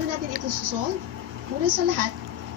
paano natin ito susolve? Muna sa lahat,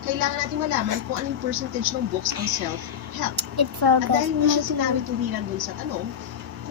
kailangan natin malaman kung anong percentage ng books ang self-help. At dahil mo siya sinabi tuwiran dun sa tanong,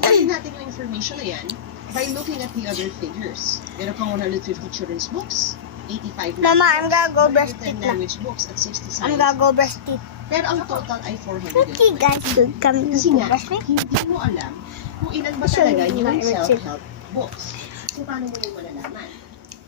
kunin natin yung information na yan by looking at the other figures. Meron kang 150 children's books, 85 Mama, I'm gonna go brush 10 teeth na. language books, at 60 I'm science. gonna go brush teeth. Pero ang total ay 400. Okay, guys, good. Come Kasi nga, brush me. hindi mo alam kung ilan ba Sure, talaga hindi yung na i-receive. self-help books. So, paano mo yung malalaman?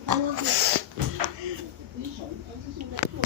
Ang equation, ang susulat mo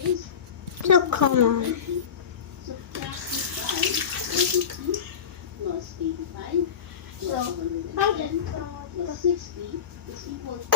is So, come on. subtract 150 plus 85 plus 110 plus 60 is equal to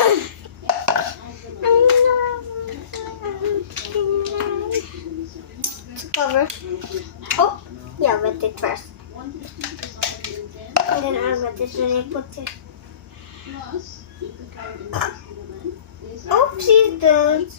Cover. Oh, yeah, wet it first. 150 plus 110 And then I'll wet it when I put it. plus 85 and 60 naman is Oopsie, dude.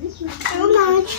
this one So much.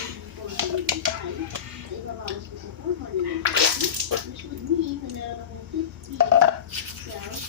405 ay babawas ko sa 450 which would mean na meron akong 50 cells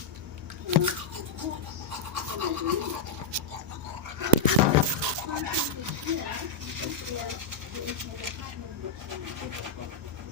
books sa measuring.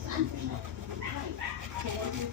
Saan ko siya i-divide? So 150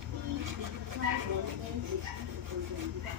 divide 110, 60, 425.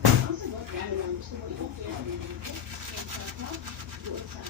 Ang sagot dahil lang gusto mo i-compare ang mga books ng self-help doon sa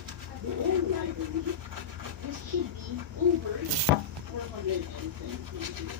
buong library, this should be over 420.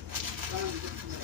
Parang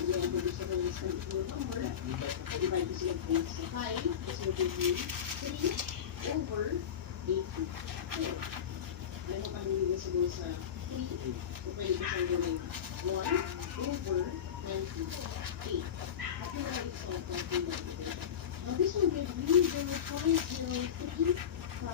yan ko gusto ko yung isang equal number. Divide ko siya po sa 5. This will give you 3 over 84. Alam mo kami yung siguro sa 3. So pwede ko siyang gawin 1 over 98. At yung mga i-solve natin yung equation. Now this will give me 0.03 5,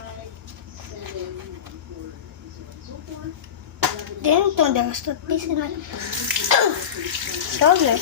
7, 4, so forth. Dentro de los totis na. Doble.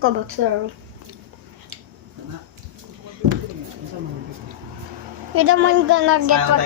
Go back to the room. You don't mind gonna get what?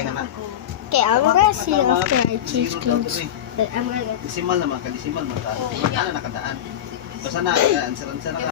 Okay, I'm gonna see you after I change clothes. I'm gonna get. Disimal naman, kadisimal mo ta. Ano nakadaan? Basta na, answer na